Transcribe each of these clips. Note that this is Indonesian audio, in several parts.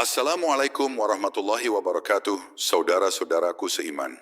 Assalamualaikum warahmatullahi wabarakatuh, saudara-saudaraku seiman.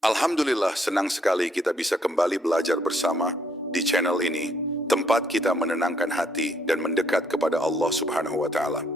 Alhamdulillah senang sekali kita bisa kembali belajar bersama di channel ini, tempat kita menenangkan hati dan mendekat kepada Allah Subhanahu wa Ta'ala.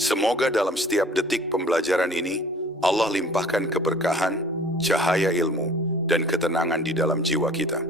Semoga dalam setiap detik pembelajaran ini, Allah limpahkan keberkahan, cahaya ilmu, dan ketenangan di dalam jiwa kita.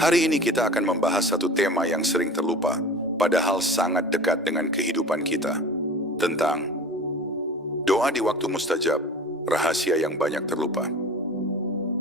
Hari ini kita akan membahas satu tema yang sering terlupa, padahal sangat dekat dengan kehidupan kita. Tentang doa di waktu mustajab, rahasia yang banyak terlupa.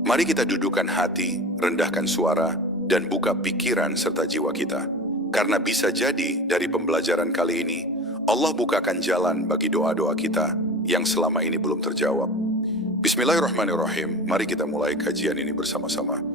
Mari kita dudukkan hati, rendahkan suara, dan buka pikiran serta jiwa kita. Karena bisa jadi dari pembelajaran kali ini, Allah bukakan jalan bagi doa-doa kita yang selama ini belum terjawab. Bismillahirrahmanirrahim, mari kita mulai kajian ini bersama-sama.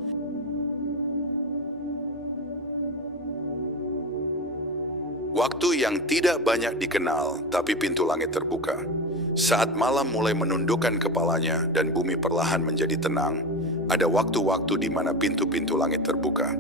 Waktu yang tidak banyak dikenal, tapi pintu langit terbuka. Saat malam mulai menundukkan kepalanya dan bumi perlahan menjadi tenang, ada waktu-waktu di mana pintu-pintu langit terbuka.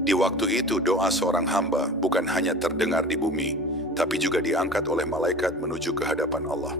Di waktu itu doa seorang hamba bukan hanya terdengar di bumi, tapi juga diangkat oleh malaikat menuju ke hadapan Allah.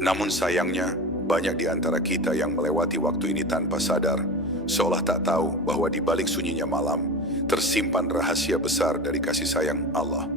Namun sayangnya, banyak di antara kita yang melewati waktu ini tanpa sadar, seolah tak tahu bahwa di balik sunyinya malam, tersimpan rahasia besar dari kasih sayang Allah.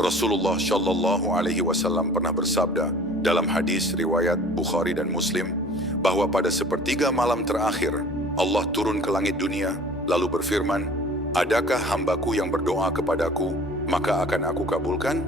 Rasulullah Shallallahu Alaihi Wasallam pernah bersabda dalam hadis riwayat Bukhari dan Muslim bahwa pada sepertiga malam terakhir Allah turun ke langit dunia lalu berfirman, adakah hambaku yang berdoa kepadaku maka akan aku kabulkan?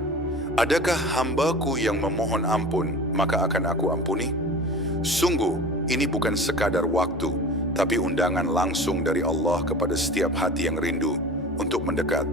Adakah hambaku yang memohon ampun maka akan aku ampuni? Sungguh ini bukan sekadar waktu, tapi undangan langsung dari Allah kepada setiap hati yang rindu untuk mendekat.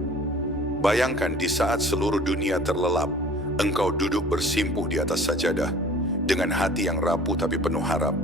Bayangkan di saat seluruh dunia terlelap, engkau duduk bersimpuh di atas sajadah, dengan hati yang rapuh tapi penuh harap.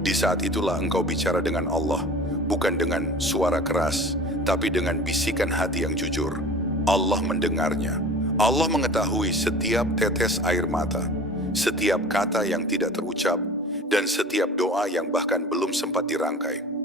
Di saat itulah engkau bicara dengan Allah, bukan dengan suara keras, tapi dengan bisikan hati yang jujur. Allah mendengarnya. Allah mengetahui setiap tetes air mata, setiap kata yang tidak terucap, dan setiap doa yang bahkan belum sempat dirangkai.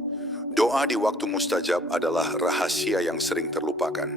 Doa di waktu mustajab adalah rahasia yang sering terlupakan,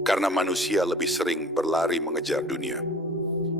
karena manusia lebih sering berlari mengejar dunia.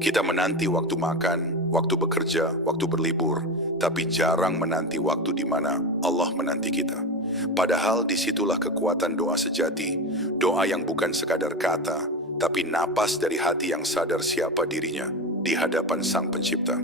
Kita menanti waktu makan, waktu bekerja, waktu berlibur, tapi jarang menanti waktu di mana Allah menanti kita. Padahal disitulah kekuatan doa sejati, doa yang bukan sekadar kata, tapi napas dari hati yang sadar siapa dirinya di hadapan Sang Pencipta.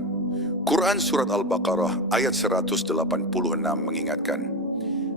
Quran Surat Al-Baqarah ayat 186 mengingatkan,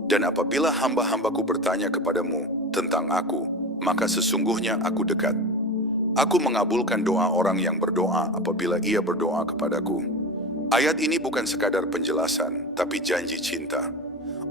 dan apabila hamba-hambaku bertanya kepadamu tentang aku, maka sesungguhnya aku dekat. Aku mengabulkan doa orang yang berdoa apabila ia berdoa kepadaku. Ayat ini bukan sekadar penjelasan, tapi janji cinta.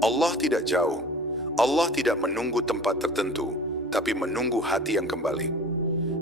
Allah tidak jauh. Allah tidak menunggu tempat tertentu, tapi menunggu hati yang kembali.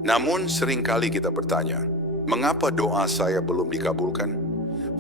Namun seringkali kita bertanya, mengapa doa saya belum dikabulkan?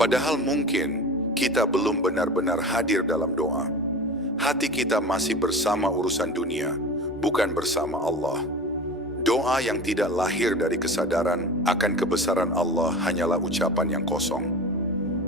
Padahal mungkin kita belum benar-benar hadir dalam doa. Hati kita masih bersama urusan dunia, bukan bersama Allah. Doa yang tidak lahir dari kesadaran akan kebesaran Allah hanyalah ucapan yang kosong.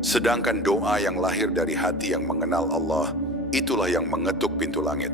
Sedangkan doa yang lahir dari hati yang mengenal Allah, itulah yang mengetuk pintu langit.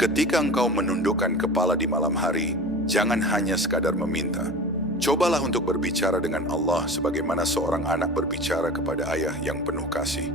Ketika engkau menundukkan kepala di malam hari, jangan hanya sekadar meminta. Cobalah untuk berbicara dengan Allah sebagaimana seorang anak berbicara kepada ayah yang penuh kasih.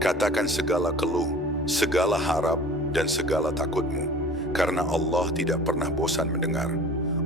Katakan segala keluh, segala harap, dan segala takutmu, karena Allah tidak pernah bosan mendengar.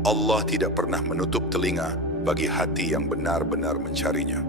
Allah tidak pernah menutup telinga bagi hati yang benar-benar mencarinya.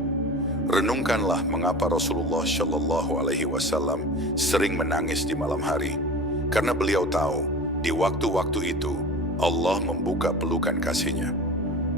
Renungkanlah mengapa Rasulullah Shallallahu Alaihi Wasallam sering menangis di malam hari, karena beliau tahu di waktu-waktu itu Allah membuka pelukan kasih-Nya.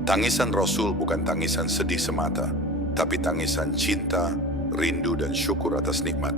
Tangisan Rasul bukan tangisan sedih semata, tapi tangisan cinta, rindu, dan syukur atas nikmat.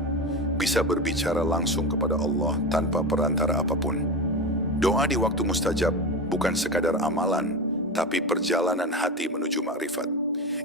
Bisa berbicara langsung kepada Allah tanpa perantara apapun. Doa di waktu mustajab bukan sekadar amalan, tapi perjalanan hati menuju makrifat.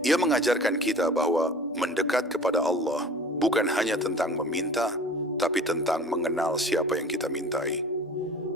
Ia mengajarkan kita bahwa mendekat kepada Allah bukan hanya tentang meminta, tapi tentang mengenal siapa yang kita mintai.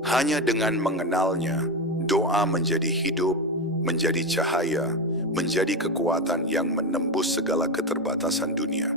Hanya dengan mengenalnya, doa menjadi hidup, menjadi cahaya, menjadi kekuatan yang menembus segala keterbatasan dunia.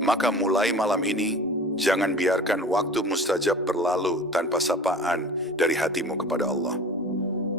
Maka mulai malam ini, jangan biarkan waktu mustajab berlalu tanpa sapaan dari hatimu kepada Allah.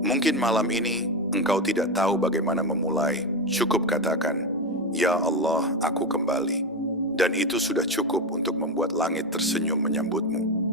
Mungkin malam ini engkau tidak tahu bagaimana memulai, cukup katakan, "Ya Allah, aku kembali." Dan itu sudah cukup untuk membuat langit tersenyum menyambutmu.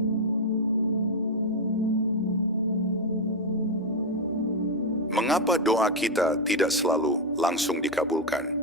Mengapa doa kita tidak selalu langsung dikabulkan?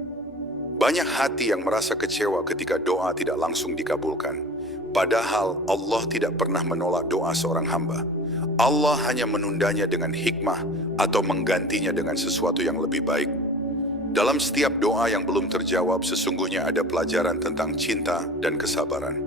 Banyak hati yang merasa kecewa ketika doa tidak langsung dikabulkan. Padahal Allah tidak pernah menolak doa seorang hamba. Allah hanya menundanya dengan hikmah atau menggantinya dengan sesuatu yang lebih baik. Dalam setiap doa yang belum terjawab, sesungguhnya ada pelajaran tentang cinta dan kesabaran.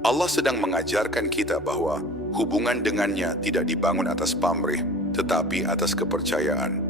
Allah sedang mengajarkan kita bahwa hubungan dengannya tidak dibangun atas pamrih, tetapi atas kepercayaan.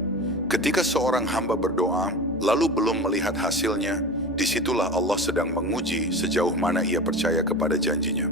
Ketika seorang hamba berdoa, lalu belum melihat hasilnya, disitulah Allah sedang menguji sejauh mana ia percaya kepada janjinya.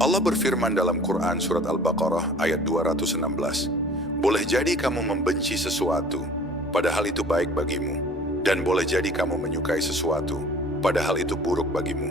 Allah berfirman dalam Quran surat Al-Baqarah ayat 216, "Boleh jadi kamu membenci sesuatu, padahal itu baik bagimu. Dan boleh jadi kamu menyukai sesuatu, padahal itu buruk bagimu.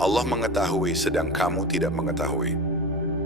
Allah mengetahui sedang kamu tidak mengetahui."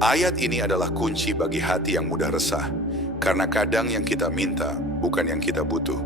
Ayat ini adalah kunci bagi hati yang mudah resah, karena kadang yang kita minta bukan yang kita butuh.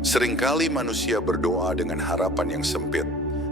Seringkali manusia berdoa dengan harapan yang sempit,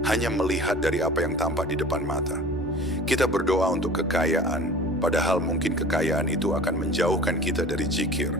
hanya melihat dari apa yang tampak di depan mata. Kita berdoa untuk kekayaan, padahal mungkin kekayaan itu akan menjauhkan kita dari zikir.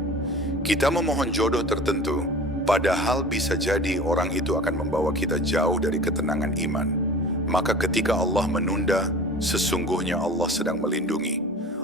Kita memohon jodoh tertentu, padahal bisa jadi orang itu akan membawa kita jauh dari ketenangan iman. Maka ketika Allah menunda, sesungguhnya Allah sedang melindungi.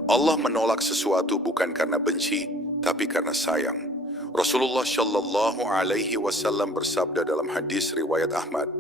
Allah menolak sesuatu bukan karena benci, tapi karena sayang. Rasulullah Shallallahu Alaihi Wasallam bersabda dalam hadis riwayat Ahmad,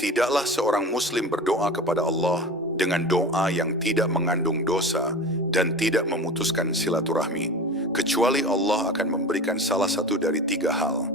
"Tidaklah seorang muslim berdoa kepada Allah dengan doa yang tidak mengandung dosa dan tidak memutuskan silaturahmi, kecuali Allah akan memberikan salah satu dari tiga hal: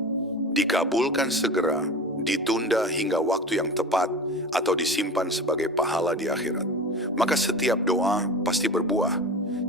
dikabulkan segera, ditunda hingga waktu yang tepat, atau disimpan sebagai pahala di akhirat." Maka setiap doa pasti berbuah,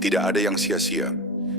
tidak ada yang sia-sia.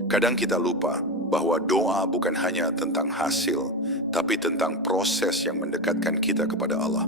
Kadang kita lupa bahwa doa bukan hanya tentang hasil, tapi tentang proses yang mendekatkan kita kepada Allah.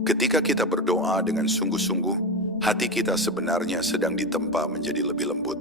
Ketika kita berdoa dengan sungguh-sungguh, hati kita sebenarnya sedang ditempa menjadi lebih lembut.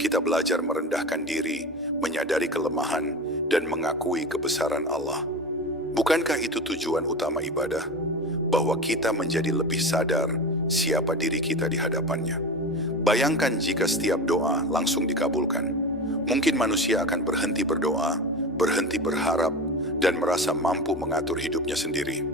Kita belajar merendahkan diri, menyadari kelemahan, dan mengakui kebesaran Allah. Bukankah itu tujuan utama ibadah? Bahwa kita menjadi lebih sadar siapa diri kita di hadapannya. Bayangkan jika setiap doa langsung dikabulkan. Mungkin manusia akan berhenti berdoa, berhenti berharap, dan merasa mampu mengatur hidupnya sendiri.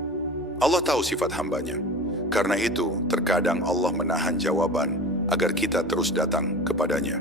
Allah tahu sifat hambanya. Karena itu, terkadang Allah menahan jawaban agar kita terus datang kepadanya.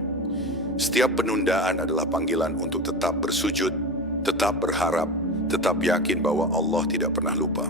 Setiap penundaan adalah panggilan untuk tetap bersujud, tetap berharap, tetap yakin bahwa Allah tidak pernah lupa.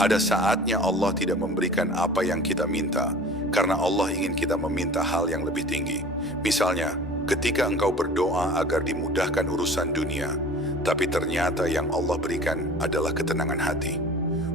Ada saatnya Allah tidak memberikan apa yang kita minta, karena Allah ingin kita meminta hal yang lebih tinggi. Misalnya, ketika engkau berdoa agar dimudahkan urusan dunia, tapi ternyata yang Allah berikan adalah ketenangan hati.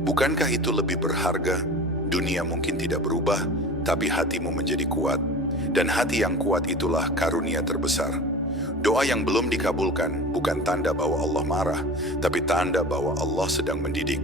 Bukankah itu lebih berharga? Dunia mungkin tidak berubah, tapi hatimu menjadi kuat. Dan hati yang kuat itulah karunia terbesar. Doa yang belum dikabulkan bukan tanda bahwa Allah marah, tapi tanda bahwa Allah sedang mendidik.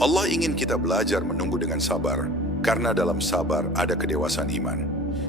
Allah ingin kita belajar menunggu dengan sabar, karena dalam sabar ada kedewasaan iman.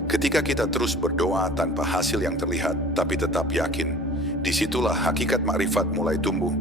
Ketika kita terus berdoa tanpa hasil yang terlihat, tapi tetap yakin, disitulah hakikat makrifat mulai tumbuh.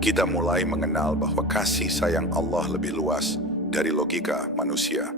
Kita mulai mengenal bahwa kasih sayang Allah lebih luas dari logika manusia.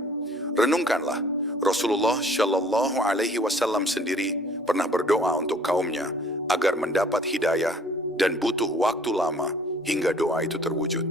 Renungkanlah, Rasulullah Shallallahu Alaihi Wasallam sendiri pernah berdoa untuk kaumnya agar mendapat hidayah, dan butuh waktu lama hingga doa itu terwujud.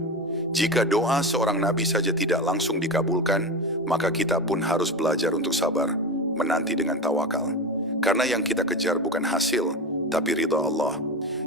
Jika doa seorang nabi saja tidak langsung dikabulkan, maka kita pun harus belajar untuk sabar, menanti dengan tawakal. Karena yang kita kejar bukan hasil, tapi ridha Allah.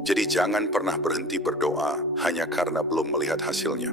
Jadi jangan pernah berhenti berdoa hanya karena belum melihat hasilnya.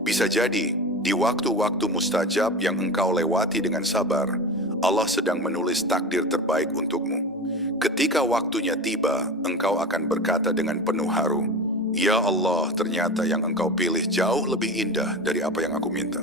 Bisa jadi, di waktu-waktu mustajab yang engkau lewati dengan sabar, Allah sedang menulis takdir terbaik untukmu. Ketika waktunya tiba, engkau akan berkata dengan penuh haru, "Ya Allah, ternyata yang engkau pilih jauh lebih indah dari apa yang aku minta."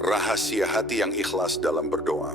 Rahasia hati yang ikhlas dalam berdoa.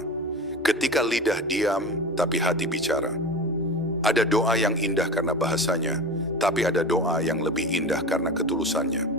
Ketika lidah diam, tapi hati bicara. Ada doa yang indah karena bahasanya, tapi ada doa yang lebih indah karena ketulusannya.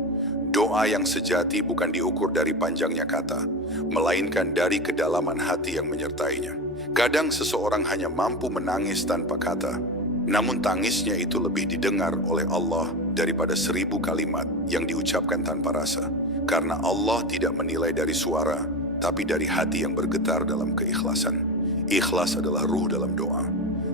Doa yang sejati bukan diukur dari panjangnya kata, melainkan dari kedalaman hati yang menyertainya. Kadang seseorang hanya mampu menangis tanpa kata, namun tangisnya itu lebih didengar oleh Allah daripada 1000 kalimat yang diucapkan tanpa rasa. Karena Allah tidak menilai dari suara, tapi dari hati yang bergetar dalam keikhlasan. Ikhlas adalah ruh dalam doa.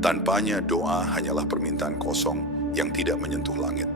Tanpanya doa hanyalah permintaan kosong yang tidak menyentuh langit.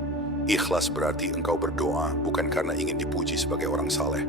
Ikhlas berarti engkau berdoa bukan karena ingin dipuji sebagai orang saleh,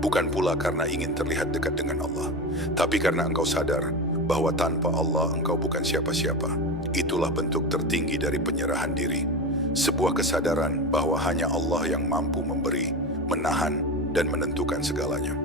bukan pula karena ingin terlihat dekat dengan Allah, tapi karena engkau sadar bahwa tanpa Allah engkau bukan siapa-siapa. Itulah bentuk tertinggi dari penyerahan diri. Sebuah kesadaran bahwa hanya Allah yang mampu memberi, menahan, dan menentukan segalanya.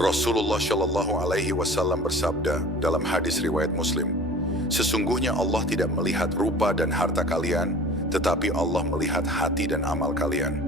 Rasulullah Shallallahu Alaihi Wasallam bersabda dalam hadis riwayat Muslim, sesungguhnya Allah tidak melihat rupa dan harta kalian, tetapi Allah melihat hati dan amal kalian.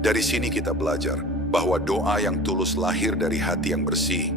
Dari sini kita belajar bahwa doa yang tulus lahir dari hati yang bersih,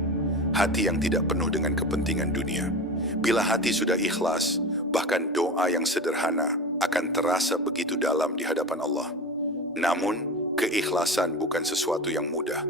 hati yang tidak penuh dengan kepentingan dunia. Bila hati sudah ikhlas, bahkan doa yang sederhana akan terasa begitu dalam di hadapan Allah. Namun, keikhlasan bukan sesuatu yang mudah.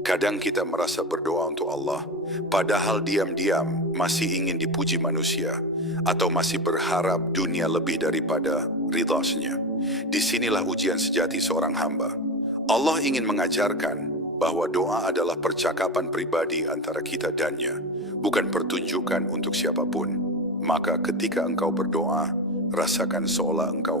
Kadang kita merasa berdoa untuk Allah, padahal diam-diam masih ingin dipuji manusia, atau masih berharap dunia lebih daripada ridhanya. Disinilah ujian sejati seorang hamba. Allah ingin mengajarkan bahwa doa adalah percakapan pribadi antara kita dannya, bukan pertunjukan untuk siapapun. Maka ketika engkau berdoa, rasakan seolah engkau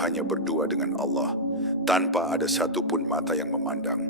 hanya berdua dengan Allah, tanpa ada satupun mata yang memandang.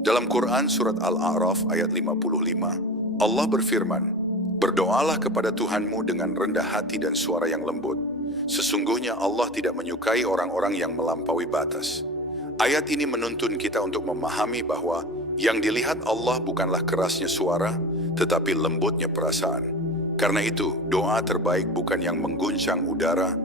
Dalam Quran surat Al-A'raf ayat 55, Allah berfirman, berdoalah kepada Tuhanmu dengan rendah hati dan suara yang lembut. Sesungguhnya Allah tidak menyukai orang-orang yang melampaui batas. Ayat ini menuntun kita untuk memahami bahwa yang dilihat Allah bukanlah kerasnya suara, tetapi lembutnya perasaan. Karena itu, doa terbaik bukan yang mengguncang udara,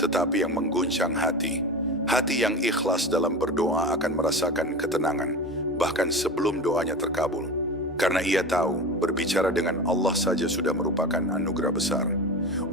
tetapi yang mengguncang hati. Hati yang ikhlas dalam berdoa akan merasakan ketenangan, bahkan sebelum doanya terkabul. Karena ia tahu, berbicara dengan Allah saja sudah merupakan anugerah besar.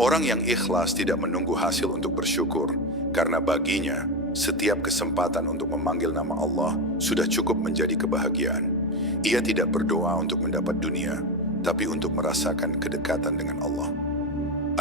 Orang yang ikhlas tidak menunggu hasil untuk bersyukur, karena baginya, setiap kesempatan untuk memanggil nama Allah sudah cukup menjadi kebahagiaan. Ia tidak berdoa untuk mendapat dunia, tapi untuk merasakan kedekatan dengan Allah.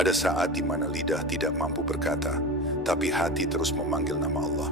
Ada saat di mana lidah tidak mampu berkata, tapi hati terus memanggil nama Allah.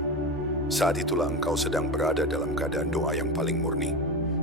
Saat itulah engkau sedang berada dalam keadaan doa yang paling murni.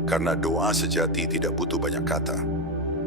Karena doa sejati tidak butuh banyak kata.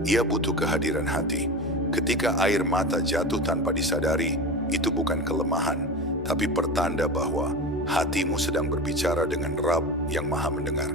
Ia butuh kehadiran hati. Ketika air mata jatuh tanpa disadari, itu bukan kelemahan, tapi pertanda bahwa hatimu sedang berbicara dengan Rabb yang Maha Mendengar.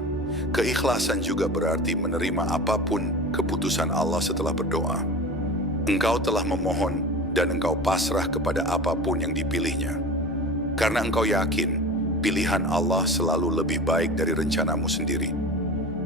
Keikhlasan juga berarti menerima apapun keputusan Allah setelah berdoa. Engkau telah memohon dan engkau pasrah kepada apapun yang dipilihnya. Karena engkau yakin, pilihan Allah selalu lebih baik dari rencanamu sendiri.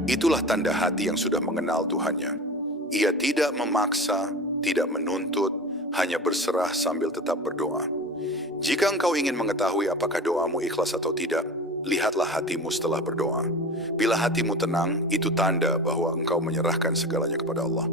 Itulah tanda hati yang sudah mengenal Tuhannya. Ia tidak memaksa, tidak menuntut, hanya berserah sambil tetap berdoa. Jika engkau ingin mengetahui apakah doamu ikhlas atau tidak, lihatlah hatimu setelah berdoa. Bila hatimu tenang, itu tanda bahwa engkau menyerahkan segalanya kepada Allah.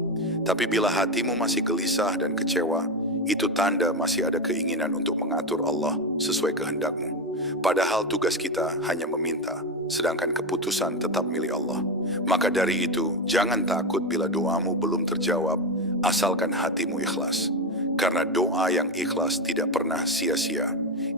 Tapi bila hatimu masih gelisah dan kecewa, itu tanda masih ada keinginan untuk mengatur Allah sesuai kehendakmu. Padahal tugas kita hanya meminta, sedangkan keputusan tetap milik Allah. Maka dari itu, jangan takut bila doamu belum terjawab, asalkan hatimu ikhlas. Karena doa yang ikhlas tidak pernah sia-sia.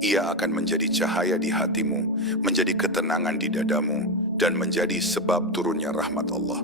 Ia akan menjadi cahaya di hatimu, menjadi ketenangan di dadamu, dan menjadi sebab turunnya rahmat Allah.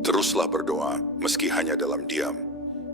Teruslah berdoa, meski hanya dalam diam.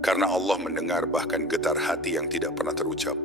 Karena Allah mendengar bahkan getar hati yang tidak pernah terucap.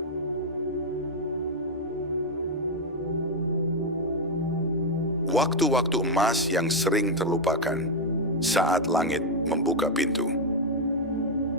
Waktu-waktu emas yang sering terlupakan saat langit membuka pintu.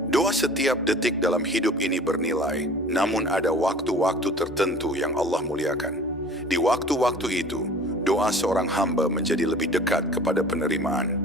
Doa setiap detik dalam hidup ini bernilai, namun ada waktu-waktu tertentu yang Allah muliakan. Di waktu-waktu itu, doa seorang hamba menjadi lebih dekat kepada penerimaan.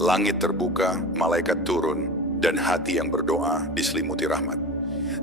Langit terbuka, malaikat turun, dan hati yang berdoa diselimuti rahmat.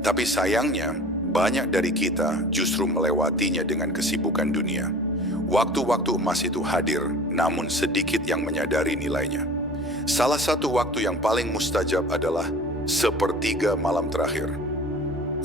Tapi sayangnya, banyak dari kita justru melewatinya dengan kesibukan dunia. Waktu-waktu emas itu hadir, namun sedikit yang menyadari nilainya. Salah satu waktu yang paling mustajab adalah sepertiga malam terakhir.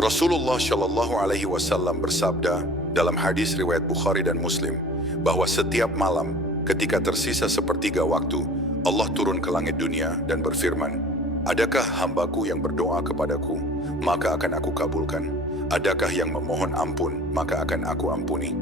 Rasulullah Shallallahu Alaihi Wasallam bersabda dalam hadis riwayat Bukhari dan Muslim bahwa setiap malam ketika tersisa sepertiga waktu, Allah turun ke langit dunia dan berfirman, Adakah hambaku yang berdoa kepadaku, maka akan aku kabulkan? Adakah yang memohon ampun, maka akan aku ampuni?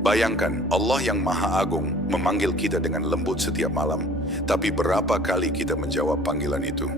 Bayangkan, Allah yang Maha Agung memanggil kita dengan lembut setiap malam, tapi berapa kali kita menjawab panggilan itu?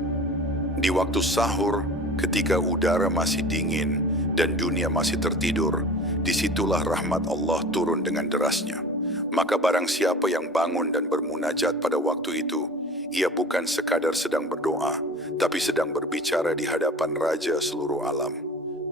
Di waktu sahur, ketika udara masih dingin dan dunia masih tertidur, disitulah rahmat Allah turun dengan derasnya. Maka barang siapa yang bangun dan bermunajat pada waktu itu, ia bukan sekadar sedang berdoa, tapi sedang berbicara di hadapan Raja seluruh alam.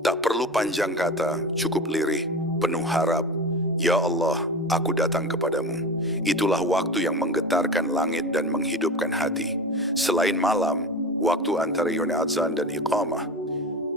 Tak perlu panjang kata, cukup lirih, penuh harap. Ya Allah, aku datang kepadamu. Itulah waktu yang menggetarkan langit dan menghidupkan hati. Selain malam, waktu antara yoni azan dan iqamah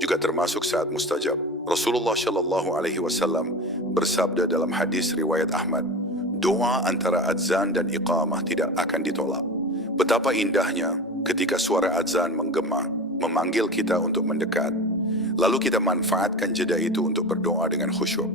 juga termasuk saat mustajab. Rasulullah Shallallahu Alaihi Wasallam bersabda dalam hadis riwayat Ahmad, doa antara azan dan iqamah tidak akan ditolak. Betapa indahnya ketika suara azan menggema, memanggil kita untuk mendekat. Lalu kita manfaatkan jeda itu untuk berdoa dengan khusyuk.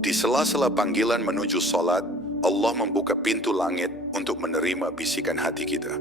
Di sela-sela panggilan menuju salat, Allah membuka pintu langit untuk menerima bisikan hati kita.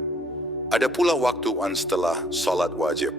Ada pula waktu setelah salat wajib.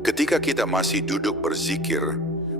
Ketika kita masih duduk berzikir,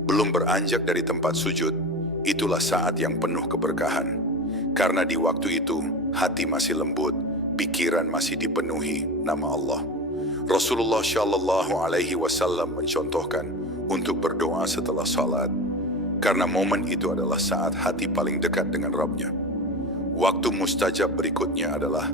belum beranjak dari tempat sujud, itulah saat yang penuh keberkahan. Karena di waktu itu, hati masih lembut, pikiran masih dipenuhi nama Allah. Rasulullah Shallallahu Alaihi Wasallam mencontohkan untuk berdoa setelah salat. Karena momen itu adalah saat hati paling dekat dengan Rabb-Nya. Waktu mustajab berikutnya adalah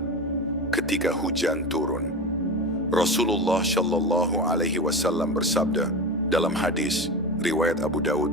ketika hujan turun. Rasulullah Shallallahu Alaihi Wasallam bersabda dalam hadis riwayat Abu Daud,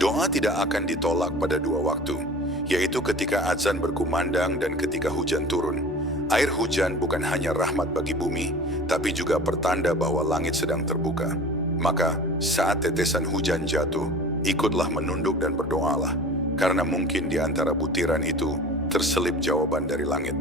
doa tidak akan ditolak pada dua waktu, yaitu ketika azan berkumandang dan ketika hujan turun. Air hujan bukan hanya rahmat bagi bumi, tapi juga pertanda bahwa langit sedang terbuka. Maka saat tetesan hujan jatuh, ikutlah menunduk dan berdoalah, karena mungkin di antara butiran itu terselip jawaban dari langit.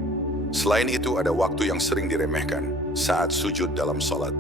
Selain itu ada waktu yang sering diremehkan, saat sujud dalam salat.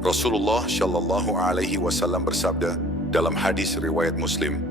Rasulullah Shallallahu Alaihi Wasallam bersabda dalam hadis riwayat Muslim,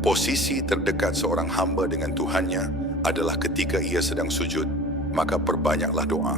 posisi terdekat seorang hamba dengan Tuhannya adalah ketika ia sedang sujud, maka perbanyaklah doa.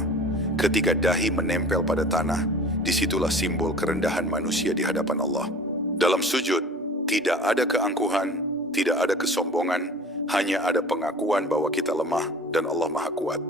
Ketika dahi menempel pada tanah, disitulah simbol kerendahan manusia di hadapan Allah. Dalam sujud, tidak ada keangkuhan, tidak ada kesombongan, hanya ada pengakuan bahwa kita lemah dan Allah Maha Kuat.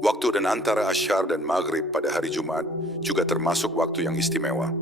Waktu dan antara asyar dan maghrib pada hari Jumat juga termasuk waktu yang istimewa.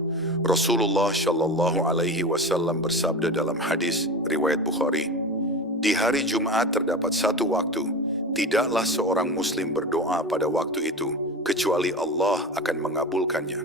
Rasulullah Shallallahu Alaihi Wasallam bersabda dalam hadis riwayat Bukhari, di hari Jumat terdapat satu waktu, tidaklah seorang muslim berdoa pada waktu itu, kecuali Allah akan mengabulkannya.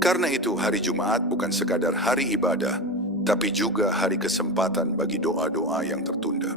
Karena itu hari Jumat bukan sekadar hari ibadah, tapi juga hari kesempatan bagi doa-doa yang tertunda.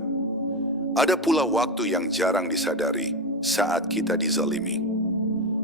Ada pula waktu yang jarang disadari saat kita dizalimi.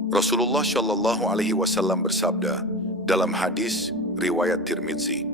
Rasulullah Shallallahu Alaihi Wasallam bersabda dalam hadis riwayat Tirmidzi,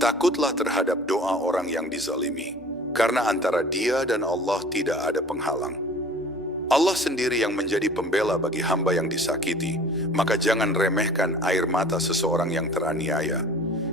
takutlah terhadap doa orang yang dizalimi, karena antara dia dan Allah tidak ada penghalang. Allah sendiri yang menjadi pembela bagi hamba yang disakiti, maka jangan remehkan air mata seseorang yang teraniaya.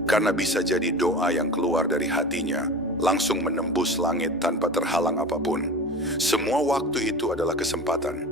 Karena bisa jadi doa yang keluar dari hatinya langsung menembus langit tanpa terhalang apapun. Semua waktu itu adalah kesempatan.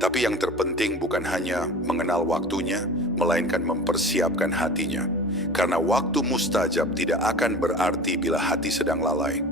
Tapi yang terpenting bukan hanya mengenal waktunya, melainkan mempersiapkan hatinya. Karena waktu mustajab tidak akan berarti bila hati sedang lalai.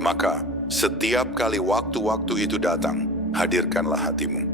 Maka setiap kali waktu-waktu itu datang, hadirkanlah hatimu.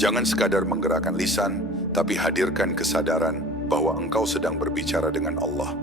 Jangan sekadar menggerakkan lisan, tapi hadirkan kesadaran bahwa engkau sedang berbicara dengan Allah.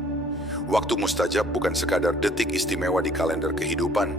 Waktu mustajab bukan sekadar detik istimewa di kalender kehidupan,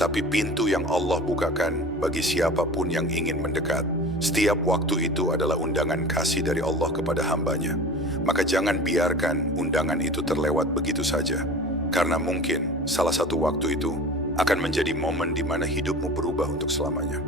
tapi pintu yang Allah bukakan bagi siapapun yang ingin mendekat. Setiap waktu itu adalah undangan kasih dari Allah kepada hambanya. Maka jangan biarkan undangan itu terlewat begitu saja. Karena mungkin salah satu waktu itu akan menjadi momen di mana hidupmu berubah untuk selamanya.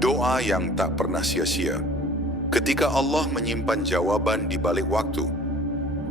Doa yang tak pernah sia-sia. Ketika Allah menyimpan jawaban di balik waktu,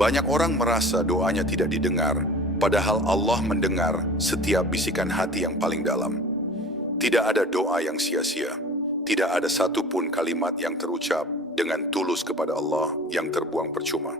banyak orang merasa doanya tidak didengar, padahal Allah mendengar setiap bisikan hati yang paling dalam. Tidak ada doa yang sia-sia, tidak ada satupun kalimat yang terucap dengan tulus kepada Allah yang terbuang percuma.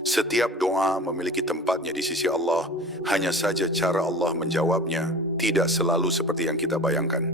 Setiap doa memiliki tempatnya di sisi Allah, hanya saja cara Allah menjawabnya tidak selalu seperti yang kita bayangkan.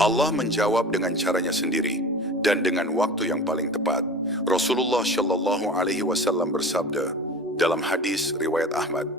Allah menjawab dengan caranya sendiri dan dengan waktu yang paling tepat. Rasulullah Shallallahu Alaihi Wasallam bersabda dalam hadis riwayat Ahmad,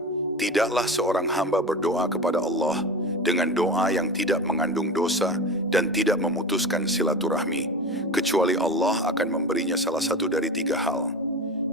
tidaklah seorang hamba berdoa kepada Allah dengan doa yang tidak mengandung dosa dan tidak memutuskan silaturahmi, kecuali Allah akan memberinya salah satu dari 3 hal.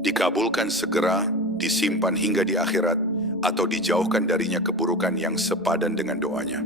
Dikabulkan segera, disimpan hingga di akhirat, atau dijauhkan darinya keburukan yang sepadan dengan doanya.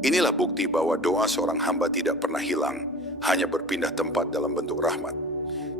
Inilah bukti bahwa doa seorang hamba tidak pernah hilang, hanya berpindah tempat dalam bentuk rahmat.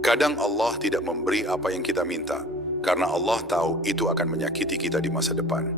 Kadang Allah tidak memberi apa yang kita minta, karena Allah tahu itu akan menyakiti kita di masa depan.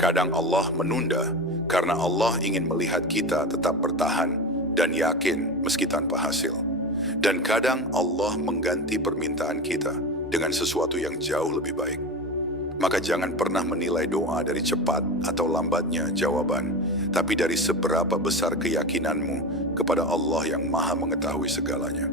Kadang Allah menunda, karena Allah ingin melihat kita tetap bertahan dan yakin meski tanpa hasil. Dan kadang Allah mengganti permintaan kita dengan sesuatu yang jauh lebih baik. Maka jangan pernah menilai doa dari cepat atau lambatnya jawaban, tapi dari seberapa besar keyakinanmu kepada Allah yang Maha mengetahui segalanya.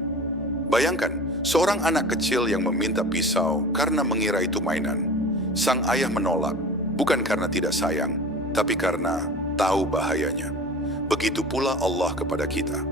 Bayangkan, seorang anak kecil yang meminta pisau karena mengira itu mainan. Sang ayah menolak, bukan karena tidak sayang, tapi karena tahu bahayanya. Begitu pula Allah kepada kita.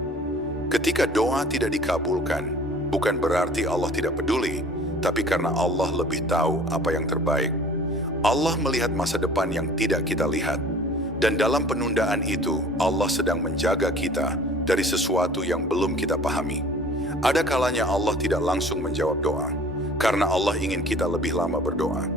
Ketika doa tidak dikabulkan, bukan berarti Allah tidak peduli, tapi karena Allah lebih tahu apa yang terbaik. Allah melihat masa depan yang tidak kita lihat. Dan dalam penundaan itu, Allah sedang menjaga kita dari sesuatu yang belum kita pahami. Ada kalanya Allah tidak langsung menjawab doa, karena Allah ingin kita lebih lama berdoa.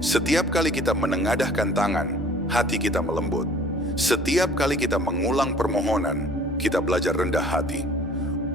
Setiap kali kita menengadahkan tangan, hati kita melembut. Setiap kali kita mengulang permohonan, kita belajar rendah hati.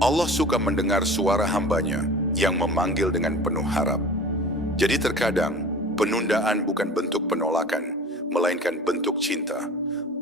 Allah suka mendengar suara hambanya yang memanggil dengan penuh harap. Jadi terkadang, penundaan bukan bentuk penolakan, melainkan bentuk cinta.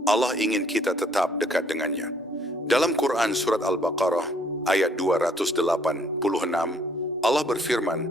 Allah ingin kita tetap dekat dengannya. Dalam Quran Surat Al-Baqarah, ayat 286, Allah berfirman,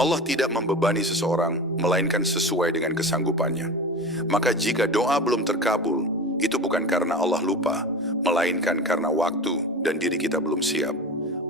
Allah tidak membebani seseorang, melainkan sesuai dengan kesanggupannya. Maka jika doa belum terkabul, itu bukan karena Allah lupa, melainkan karena waktu dan diri kita belum siap.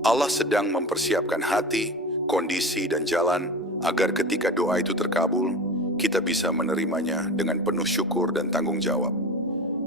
Allah sedang mempersiapkan hati, kondisi, dan jalan agar ketika doa itu terkabul, kita bisa menerimanya dengan penuh syukur dan tanggung jawab.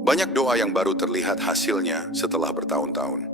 Banyak doa yang baru terlihat hasilnya setelah bertahun-tahun.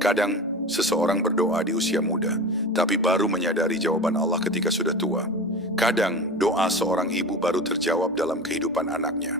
Kadang, seseorang berdoa di usia muda, tapi baru menyadari jawaban Allah ketika sudah tua. Kadang, doa seorang ibu baru terjawab dalam kehidupan anaknya.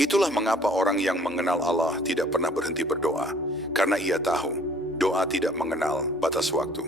Itulah mengapa orang yang mengenal Allah tidak pernah berhenti berdoa, karena ia tahu doa tidak mengenal batas waktu.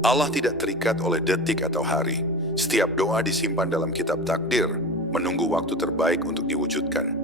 Allah tidak terikat oleh detik atau hari. Setiap doa disimpan dalam kitab takdir, menunggu waktu terbaik untuk diwujudkan.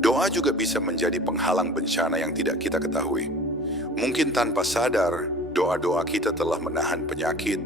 Doa juga bisa menjadi penghalang bencana yang tidak kita ketahui. Mungkin tanpa sadar, doa-doa kita telah menahan penyakit,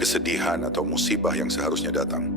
kesedihan, atau musibah yang seharusnya datang.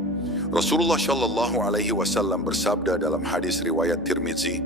Rasulullah Shallallahu Alaihi Wasallam bersabda dalam hadis riwayat Tirmizi,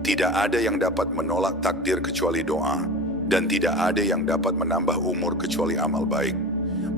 tidak ada yang dapat menolak takdir kecuali doa, dan tidak ada yang dapat menambah umur kecuali amal baik.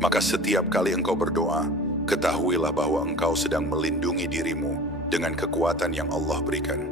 Maka setiap kali engkau berdoa, ketahuilah bahwa engkau sedang melindungi dirimu dengan kekuatan yang Allah berikan.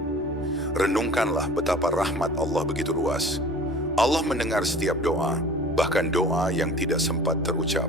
Renungkanlah betapa rahmat Allah begitu luas. Allah mendengar setiap doa, bahkan doa yang tidak sempat terucap.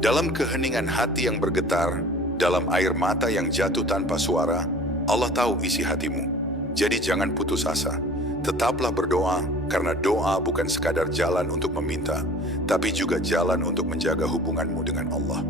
Dalam keheningan hati yang bergetar, dalam air mata yang jatuh tanpa suara, Allah tahu isi hatimu. Jadi jangan putus asa. Tetaplah berdoa, karena doa bukan sekadar jalan untuk meminta, tapi juga jalan untuk menjaga hubunganmu dengan Allah.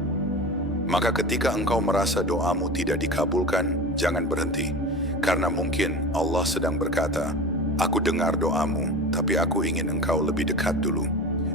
Maka ketika engkau merasa doamu tidak dikabulkan, jangan berhenti. Karena mungkin Allah sedang berkata, aku dengar doamu, tapi aku ingin engkau lebih dekat dulu.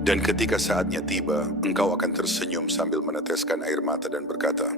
Dan ketika saatnya tiba, engkau akan tersenyum sambil meneteskan air mata dan berkata,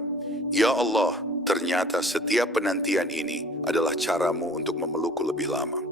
ya Allah, ternyata setiap penantian ini adalah caramu untuk memelukku lebih lama.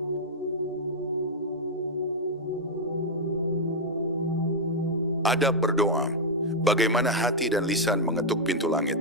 Adab berdoa. Bagaimana hati dan lisan mengetuk pintu langit.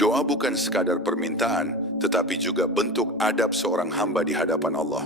Doa bukan sekadar permintaan, tetapi juga bentuk adab seorang hamba di hadapan Allah.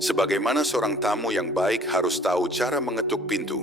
Sebagaimana seorang tamu yang baik harus tahu cara mengetuk pintu,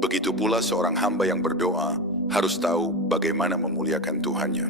begitu pula seorang hamba yang berdoa harus tahu bagaimana memuliakan Tuhannya.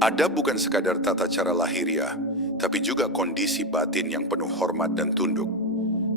Adab bukan sekadar tata cara lahiriah, tapi juga kondisi batin yang penuh hormat dan tunduk.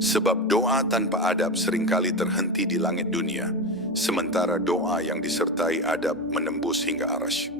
Sebab doa tanpa adab seringkali terhenti di langit dunia, sementara doa yang disertai adab menembus hingga arasy.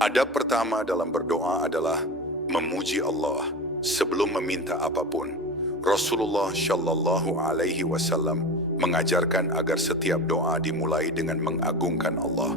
Adab pertama dalam berdoa adalah memuji Allah sebelum meminta apapun. Rasulullah Shallallahu Alaihi Wasallam mengajarkan agar setiap doa dimulai dengan mengagungkan Allah.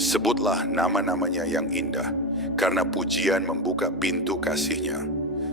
Sebutlah nama-namanya yang indah, karena pujian membuka pintu kasih-Nya.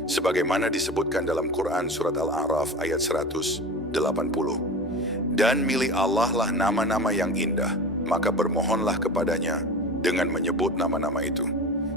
Sebagaimana disebutkan dalam Quran Surat Al-A'raf ayat 180. Dan milik Allah lah nama-nama yang indah, maka bermohonlah kepadanya dengan menyebut nama-nama itu.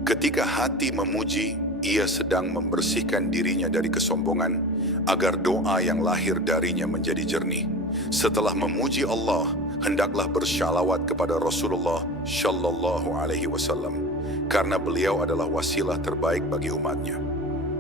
Ketika hati memuji, ia sedang membersihkan dirinya dari kesombongan, agar doa yang lahir darinya menjadi jernih. Setelah memuji Allah, hendaklah bersyalawat kepada Rasulullah Shallallahu Alaihi Wasallam, karena beliau adalah wasilah terbaik bagi umatnya.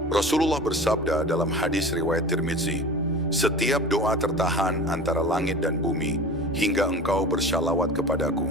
Rasulullah bersabda dalam hadis riwayat Tirmidzi, "Setiap doa tertahan antara langit dan bumi hingga engkau bersyalawat kepadaku.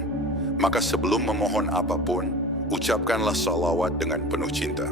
Maka sebelum memohon apapun, ucapkanlah salawat dengan penuh cinta.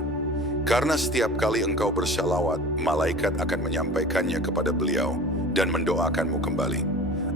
Karena setiap kali engkau bersyalawat, malaikat akan menyampaikannya kepada beliau dan mendoakanmu kembali."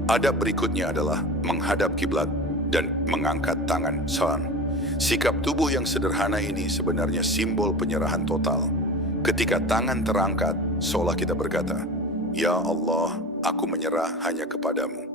Adab berikutnya adalah menghadap kiblat dan mengangkat tangan salam. Sikap tubuh yang sederhana ini sebenarnya simbol penyerahan total. Ketika tangan terangkat, seolah kita berkata, "Ya Allah, aku menyerah hanya kepadamu."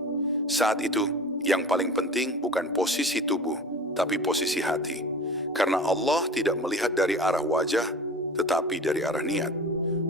Saat itu, yang paling penting bukan posisi tubuh, tapi posisi hati. Karena Allah tidak melihat dari arah wajah, tetapi dari arah niat.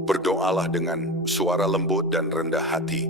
Berdoalah dengan suara lembut dan rendah hati.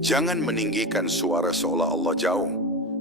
Jangan meninggikan suara seolah Allah jauh,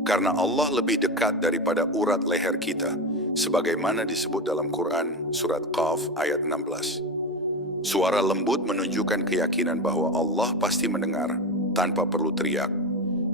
karena Allah lebih dekat daripada urat leher kita, sebagaimana disebut dalam Quran Surat Qaf ayat 16. Suara lembut menunjukkan keyakinan bahwa Allah pasti mendengar tanpa perlu teriak.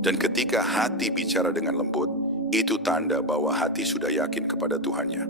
Dan ketika hati bicara dengan lembut, itu tanda bahwa hati sudah yakin kepada Tuhannya.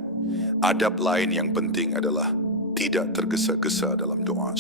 Adab lain yang penting adalah tidak tergesa-gesa dalam doa.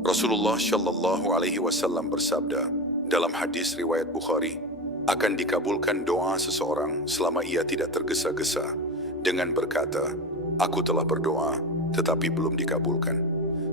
Rasulullah Shallallahu Alaihi Wasallam bersabda dalam hadis riwayat Bukhari, akan dikabulkan doa seseorang selama ia tidak tergesa-gesa dengan berkata, "Aku telah berdoa, tetapi belum dikabulkan."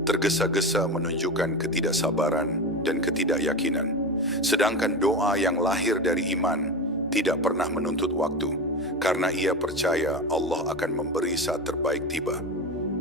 Tergesa-gesa menunjukkan ketidaksabaran dan ketidakyakinan. Sedangkan doa yang lahir dari iman tidak pernah menuntut waktu, karena ia percaya Allah akan memberi saat terbaik tiba.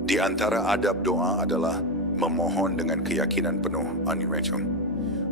Di antara adab doa adalah memohon dengan keyakinan penuh.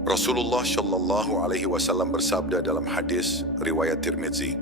Rasulullah Shallallahu Alaihi Wasallam bersabda dalam hadis riwayat Tirmidzi,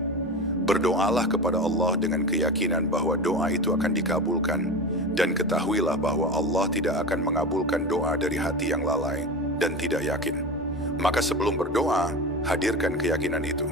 "Berdoalah kepada Allah dengan keyakinan bahwa doa itu akan dikabulkan, dan ketahuilah bahwa Allah tidak akan mengabulkan doa dari hati yang lalai dan tidak yakin. Maka sebelum berdoa, hadirkan keyakinan itu.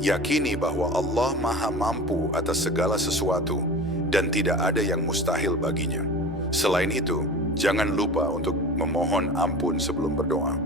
Yakini bahwa Allah Maha Mampu atas segala sesuatu dan tidak ada yang mustahil baginya. Selain itu, jangan lupa untuk memohon ampun sebelum berdoa.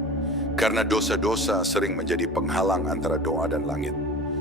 Karena dosa-dosa sering menjadi penghalang antara doa dan langit.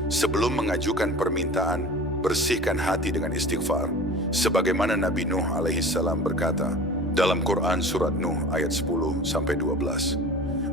Sebelum mengajukan permintaan, bersihkan hati dengan istighfar. Sebagaimana Nabi Nuh alaihissalam berkata dalam Quran Surat Nuh ayat 10-12.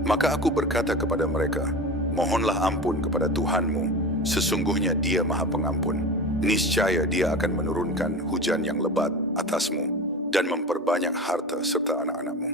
"Maka aku berkata kepada mereka, mohonlah ampun kepada Tuhanmu, sesungguhnya Dia Maha Pengampun. Niscaya Dia akan menurunkan hujan yang lebat atasmu dan memperbanyak harta serta anak-anakmu."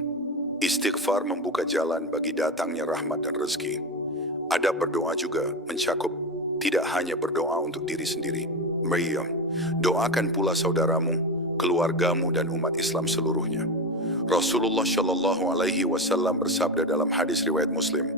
Istighfar membuka jalan bagi datangnya rahmat dan rezeki. Adab berdoa juga mencakup tidak hanya berdoa untuk diri sendiri. Doakan pula saudaramu, keluargamu dan umat Islam seluruhnya. Rasulullah Shallallahu Alaihi Wasallam bersabda dalam hadis riwayat Muslim,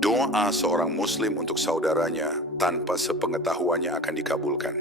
"Doa seorang Muslim untuk saudaranya tanpa sepengetahuannya akan dikabulkan.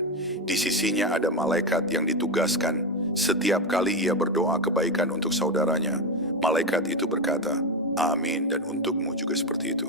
Di sisinya ada malaikat yang ditugaskan setiap kali ia berdoa kebaikan untuk saudaranya. Malaikat itu berkata, 'Amin,' dan untukmu juga seperti itu.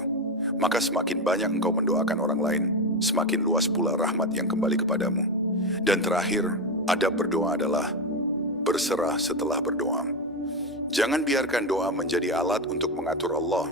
Maka semakin banyak engkau mendoakan orang lain, semakin luas pula rahmat yang kembali kepadamu." Dan terakhir, adab berdoa adalah berserah setelah berdoa. Jangan biarkan doa menjadi alat untuk mengatur Allah.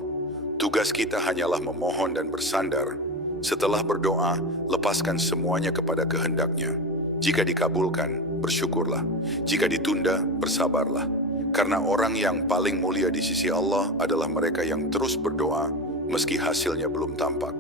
Tugas kita hanyalah memohon dan bersandar. Setelah berdoa, lepaskan semuanya kepada kehendak-Nya. Jika dikabulkan, bersyukurlah. Jika ditunda, bersabarlah. Karena orang yang paling mulia di sisi Allah adalah mereka yang terus berdoa meski hasilnya belum tampak.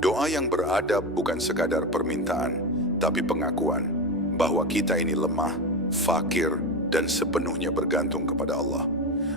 Doa yang beradab bukan sekadar permintaan, tapi pengakuan bahwa kita ini lemah, fakir, dan sepenuhnya bergantung kepada Allah.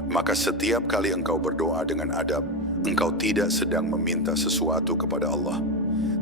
Maka setiap kali engkau berdoa dengan adab, engkau tidak sedang meminta sesuatu kepada Allah,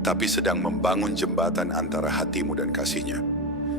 tapi sedang membangun jembatan antara hatimu dan kasih-Nya.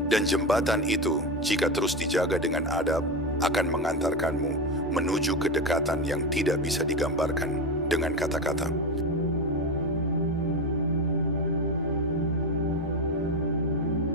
Dan jembatan itu, jika terus dijaga dengan adab, akan mengantarkanmu menuju kedekatan yang tidak bisa digambarkan dengan kata-kata.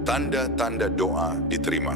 Tanda-tanda doa diterima.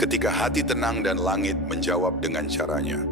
Ketika hati tenang dan langit menjawab dengan caranya.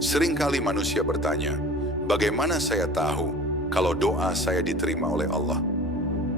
Seringkali manusia bertanya, bagaimana saya tahu kalau doa saya diterima oleh Allah?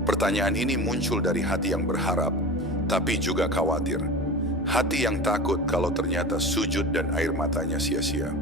Pertanyaan ini muncul dari hati yang berharap, tapi juga khawatir. Hati yang takut kalau ternyata sujud dan air matanya sia-sia.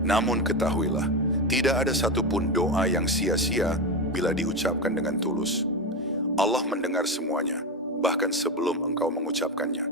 Namun ketahuilah, tidak ada satupun doa yang sia-sia bila diucapkan dengan tulus. Allah mendengar semuanya, bahkan sebelum engkau mengucapkannya.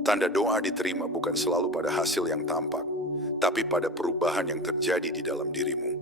Tanda doa diterima bukan selalu pada hasil yang tampak, tapi pada perubahan yang terjadi di dalam dirimu.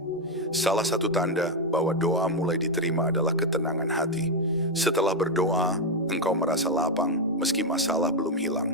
Salah satu tanda bahwa doa mulai diterima adalah ketenangan hati. Setelah berdoa, engkau merasa lapang meski masalah belum hilang.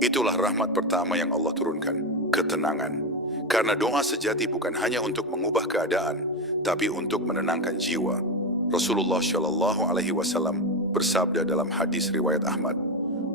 Itulah rahmat pertama yang Allah turunkan, ketenangan. Karena doa sejati bukan hanya untuk mengubah keadaan, tapi untuk menenangkan jiwa. Rasulullah Shallallahu Alaihi Wasallam bersabda dalam hadis riwayat Ahmad,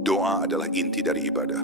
doa adalah inti dari ibadah.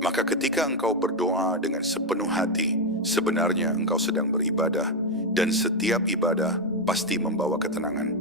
Maka ketika engkau berdoa dengan sepenuh hati, sebenarnya engkau sedang beribadah, dan setiap ibadah pasti membawa ketenangan.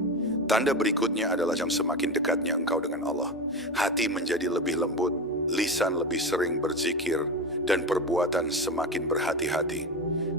Tanda berikutnya adalah semakin dekatnya engkau dengan Allah. Hati menjadi lebih lembut, lisan lebih sering berzikir, dan perbuatan semakin berhati-hati.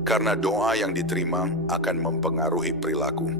Karena doa yang diterima akan mempengaruhi perilaku.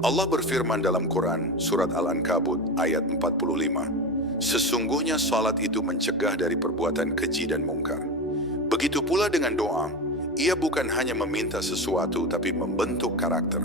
Allah berfirman dalam Quran, surat Al-Ankabut ayat 45, sesungguhnya salat itu mencegah dari perbuatan keji dan mungkar. Begitu pula dengan doa, ia bukan hanya meminta sesuatu tapi membentuk karakter.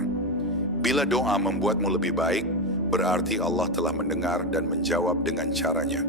Bila doa membuatmu lebih baik, berarti Allah telah mendengar dan menjawab dengan caranya.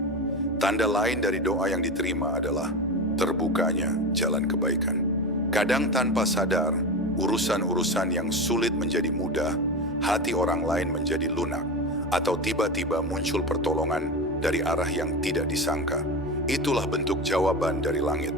Tanda lain dari doa yang diterima adalah terbukanya jalan kebaikan. Kadang tanpa sadar, urusan-urusan yang sulit menjadi mudah, hati orang lain menjadi lunak, atau tiba-tiba muncul pertolongan dari arah yang tidak disangka. Itulah bentuk jawaban dari langit.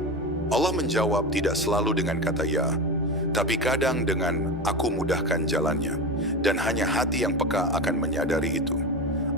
Allah menjawab tidak selalu dengan kata ya, tapi kadang dengan aku mudahkan jalannya, dan hanya hati yang peka akan menyadari itu.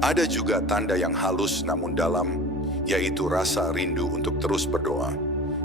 Ada juga tanda yang halus namun dalam, yaitu rasa rindu untuk terus berdoa.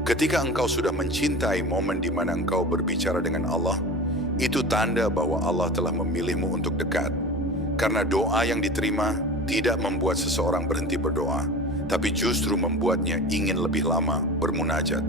Ketika engkau sudah mencintai momen di mana engkau berbicara dengan Allah, itu tanda bahwa Allah telah memilihmu untuk dekat. Karena doa yang diterima tidak membuat seseorang berhenti berdoa, tapi justru membuatnya ingin lebih lama bermunajat.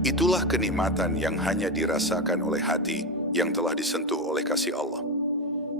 Itulah kenikmatan yang hanya dirasakan oleh hati yang telah disentuh oleh kasih Allah.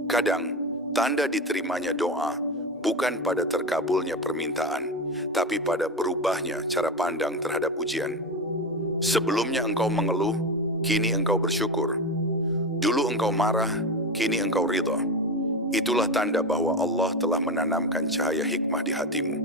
Kadang, tanda diterimanya doa bukan pada terkabulnya permintaan, tapi pada berubahnya cara pandang terhadap ujian. Sebelumnya engkau mengeluh, kini engkau bersyukur. Dulu engkau marah, kini engkau ridha. Itulah tanda bahwa Allah telah menanamkan cahaya hikmah di hatimu.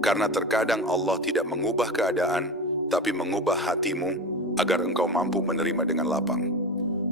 Karena terkadang Allah tidak mengubah keadaan, tapi mengubah hatimu agar engkau mampu menerima dengan lapang.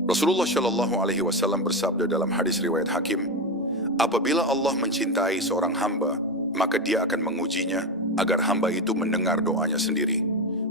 Rasulullah Shallallahu Alaihi Wasallam bersabda dalam hadis riwayat Hakim, apabila Allah mencintai seorang hamba, maka Dia akan mengujinya agar hamba itu mendengar doanya sendiri.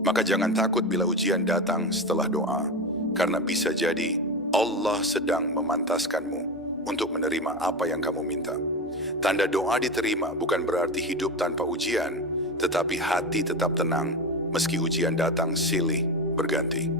Maka jangan takut bila ujian datang setelah doa, karena bisa jadi Allah sedang memantaskanmu untuk menerima apa yang kamu minta. Tanda doa diterima bukan berarti hidup tanpa ujian, tetapi hati tetap tenang meski ujian datang silih berganti.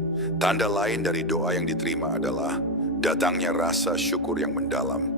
Tanda lain dari doa yang diterima adalah datangnya rasa syukur yang mendalam.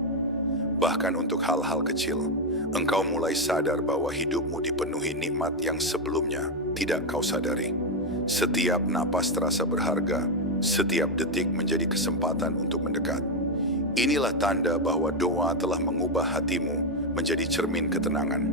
Bahkan untuk hal-hal kecil, engkau mulai sadar bahwa hidupmu dipenuhi nikmat yang sebelumnya tidak kau sadari. Setiap napas terasa berharga, setiap detik menjadi kesempatan untuk mendekat. Inilah tanda bahwa doa telah mengubah hatimu menjadi cermin ketenangan.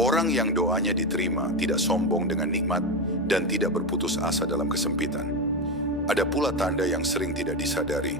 Orang yang doanya diterima tidak sombong dengan nikmat dan tidak berputus asa dalam kesempitan. Ada pula tanda yang sering tidak disadari.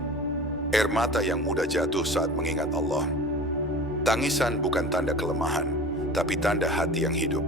Air mata yang mudah jatuh saat mengingat Allah. Tangisan bukan tanda kelemahan, tapi tanda hati yang hidup.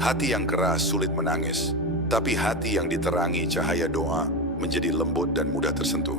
Hati yang keras sulit menangis, tapi hati yang diterangi cahaya doa menjadi lembut dan mudah tersentuh.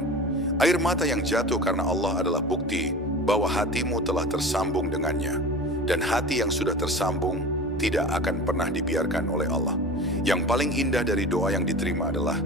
Air mata yang jatuh karena Allah adalah bukti bahwa hatimu telah tersambung dengannya. Dan hati yang sudah tersambung tidak akan pernah dibiarkan oleh Allah. Yang paling indah dari doa yang diterima adalah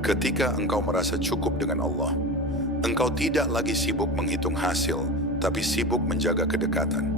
ketika engkau merasa cukup dengan Allah. Engkau tidak lagi sibuk menghitung hasil, tapi sibuk menjaga kedekatan.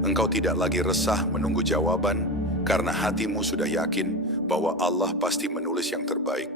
Engkau tidak lagi resah menunggu jawaban, karena hatimu sudah yakin bahwa Allah pasti menulis yang terbaik.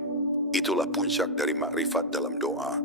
Itulah puncak dari makrifat dalam doa.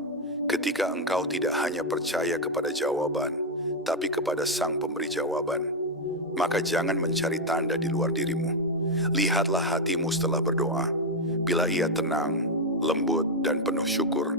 Ketika engkau tidak hanya percaya kepada jawaban, tapi kepada Sang Pemberi jawaban, maka jangan mencari tanda di luar dirimu. Lihatlah hatimu setelah berdoa. Bila ia tenang, lembut, dan penuh syukur,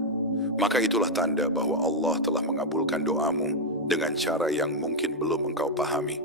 maka itulah tanda bahwa Allah telah mengabulkan doamu dengan cara yang mungkin belum engkau pahami.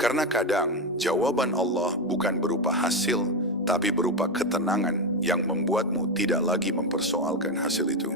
Karena kadang jawaban Allah bukan berupa hasil, tapi berupa ketenangan yang membuatmu tidak lagi mempersoalkan hasil itu.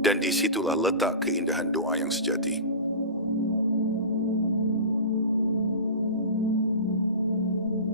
Dan disitulah letak keindahan doa yang sejati.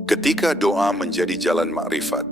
Ketika doa menjadi jalan makrifat,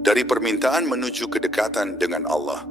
dari permintaan menuju kedekatan dengan Allah,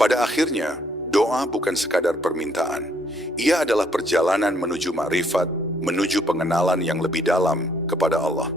pada akhirnya doa bukan sekadar permintaan. Ia adalah perjalanan menuju makrifat, menuju pengenalan yang lebih dalam kepada Allah.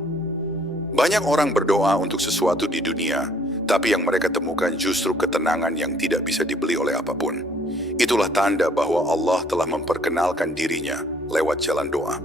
Banyak orang berdoa untuk sesuatu di dunia, tapi yang mereka temukan justru ketenangan yang tidak bisa dibeli oleh apapun. Itulah tanda bahwa Allah telah memperkenalkan dirinya lewat jalan doa.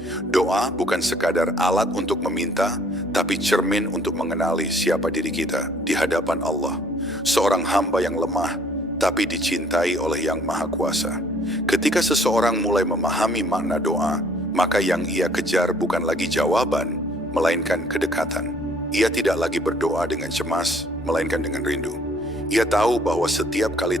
Doa bukan sekadar alat untuk meminta, tapi cermin untuk mengenali siapa diri kita di hadapan Allah. Seorang hamba yang lemah, tapi dicintai oleh Yang Maha Kuasa. Ketika seseorang mulai memahami makna doa, maka yang ia kejar bukan lagi jawaban, melainkan kedekatan. Ia tidak lagi berdoa dengan cemas, melainkan dengan rindu. Ia tahu bahwa setiap kali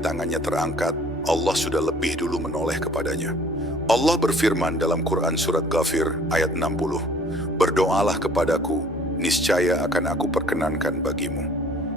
tangannya terangkat, Allah sudah lebih dulu menoleh kepadanya. Allah berfirman dalam Quran Surat Ghafir ayat 60, "Berdoalah kepadaku, niscaya akan aku perkenankan bagimu."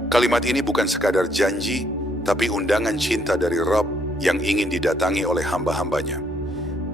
Kalimat ini bukan sekadar janji, tapi undangan cinta dari Rabb yang ingin didatangi oleh hamba-hambanya.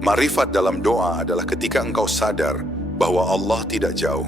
Makrifat dalam doa adalah ketika engkau sadar bahwa Allah tidak jauh.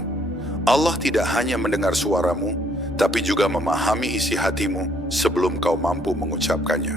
Allah tidak hanya mendengar suaramu, tapi juga memahami isi hatimu sebelum kau mampu mengucapkannya.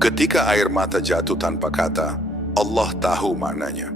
Ketika air mata jatuh tanpa kata, Allah tahu maknanya.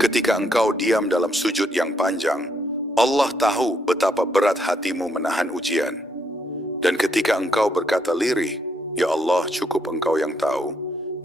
Ketika engkau diam dalam sujud yang panjang, Allah tahu betapa berat hatimu menahan ujian. Dan ketika engkau berkata lirih, "Ya Allah, cukup engkau yang tahu,"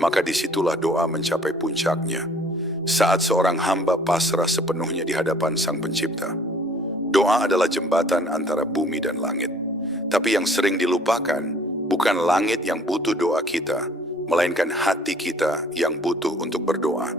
maka disitulah doa mencapai puncaknya. Saat seorang hamba pasrah sepenuhnya di hadapan Sang Pencipta. Doa adalah jembatan antara bumi dan langit. Tapi yang sering dilupakan, bukan langit yang butuh doa kita, melainkan hati kita yang butuh untuk berdoa.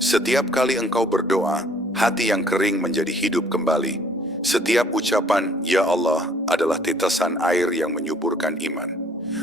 Setiap kali engkau berdoa, hati yang kering menjadi hidup kembali. Setiap ucapan, "Ya Allah," adalah tetesan air yang menyuburkan iman.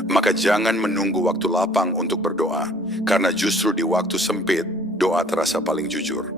Maka jangan menunggu waktu lapang untuk berdoa, karena justru di waktu sempit, doa terasa paling jujur.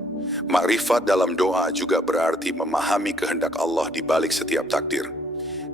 Makrifat dalam doa juga berarti memahami kehendak Allah di balik setiap takdir.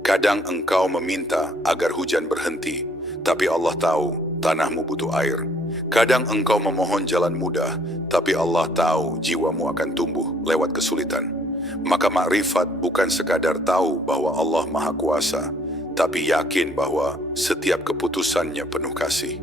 Kadang engkau meminta agar hujan berhenti, tapi Allah tahu tanahmu butuh air. Kadang engkau memohon jalan mudah, tapi Allah tahu jiwamu akan tumbuh lewat kesulitan. Maka makrifat bukan sekadar tahu bahwa Allah Maha Kuasa, tapi yakin bahwa setiap keputusannya penuh kasih.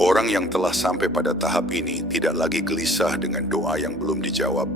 Orang yang telah sampai pada tahap ini tidak lagi gelisah dengan doa yang belum dijawab,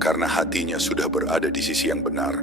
karena hatinya sudah berada di sisi yang benar,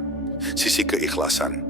sisi keikhlasan.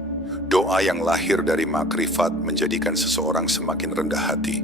Doa yang lahir dari makrifat menjadikan seseorang semakin rendah hati.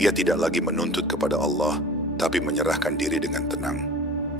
Ia tidak lagi menuntut kepada Allah, tapi menyerahkan diri dengan tenang.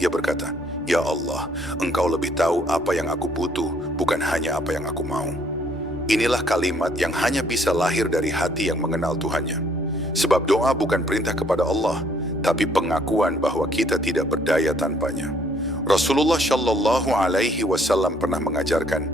Ia berkata, "Ya Allah, Engkau lebih tahu apa yang aku butuh, bukan hanya apa yang aku mau." Inilah kalimat yang hanya bisa lahir dari hati yang mengenal Tuhannya. Sebab doa bukan perintah kepada Allah, tapi pengakuan bahwa kita tidak berdaya tanpanya. Rasulullah Shallallahu Alaihi Wasallam pernah mengajarkan,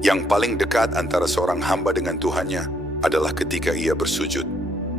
yang paling dekat antara seorang hamba dengan Tuhannya adalah ketika ia bersujud.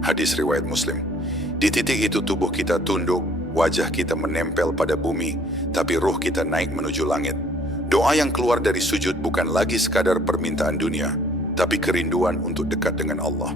Hadis riwayat Muslim. Di titik itu tubuh kita tunduk, wajah kita menempel pada bumi, tapi ruh kita naik menuju langit. Doa yang keluar dari sujud bukan lagi sekadar permintaan dunia, tapi kerinduan untuk dekat dengan Allah.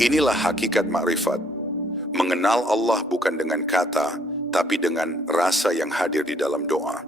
Inilah hakikat makrifat. Mengenal Allah bukan dengan kata, tapi dengan rasa yang hadir di dalam doa.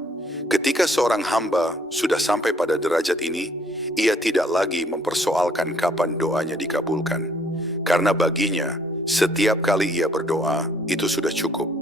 Ketika seorang hamba sudah sampai pada derajat ini, ia tidak lagi mempersoalkan kapan doanya dikabulkan. Karena baginya, setiap kali ia berdoa, itu sudah cukup.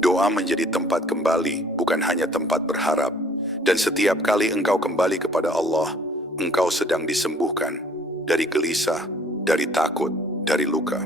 Doa menjadi tempat kembali, bukan hanya tempat berharap. Dan setiap kali engkau kembali kepada Allah, engkau sedang disembuhkan dari gelisah, dari takut, dari luka.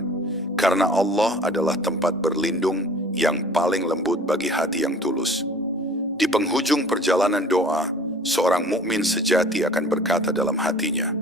Karena Allah adalah tempat berlindung yang paling lembut bagi hati yang tulus. Di penghujung perjalanan doa, seorang mukmin sejati akan berkata dalam hatinya,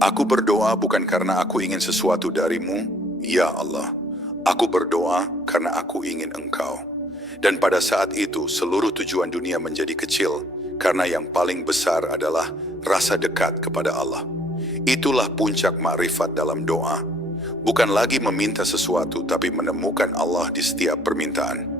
"Aku berdoa bukan karena aku ingin sesuatu darimu, ya Allah. Aku berdoa karena aku ingin Engkau. Dan pada saat itu seluruh tujuan dunia menjadi kecil karena yang paling besar adalah rasa dekat kepada Allah. Itulah puncak makrifat dalam doa. Bukan lagi meminta sesuatu tapi menemukan Allah di setiap permintaan.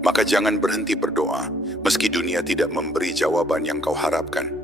Maka jangan berhenti berdoa meski dunia tidak memberi jawaban yang kau harapkan.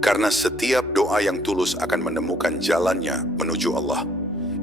Karena setiap doa yang tulus akan menemukan jalannya menuju Allah.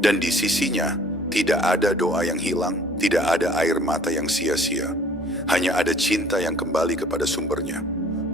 Dan di sisinya tidak ada doa yang hilang, tidak ada air mata yang sia-sia. Hanya ada cinta yang kembali kepada sumbernya.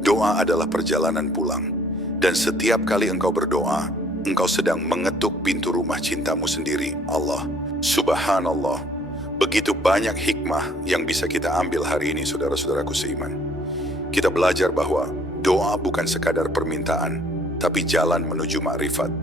Doa adalah perjalanan pulang. Dan setiap kali engkau berdoa, engkau sedang mengetuk pintu rumah cintamu sendiri, Allah. Subhanallah. Begitu banyak hikmah yang bisa kita ambil hari ini, saudara-saudaraku seiman. Kita belajar bahwa doa bukan sekadar permintaan, tapi jalan menuju makrifat.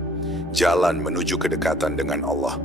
Jalan menuju kedekatan dengan Allah.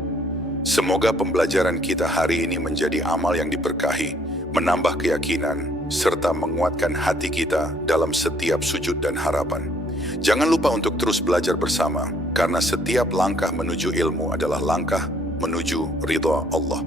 Semoga pembelajaran kita hari ini menjadi amal yang diberkahi, menambah keyakinan, serta menguatkan hati kita dalam setiap sujud dan harapan. Jangan lupa untuk terus belajar bersama, karena setiap langkah menuju ilmu adalah langkah menuju ridha Allah.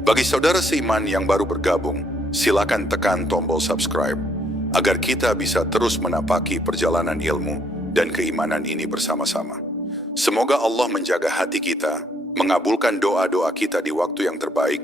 Bagi saudara seiman yang baru bergabung, silakan tekan tombol subscribe, agar kita bisa terus menapaki perjalanan ilmu dan keimanan ini bersama-sama. Semoga Allah menjaga hati kita, mengabulkan doa-doa kita di waktu yang terbaik,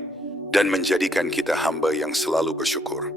dan menjadikan kita hamba yang selalu bersyukur.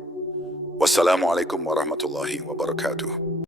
Wassalamualaikum warahmatullahi wabarakatuh.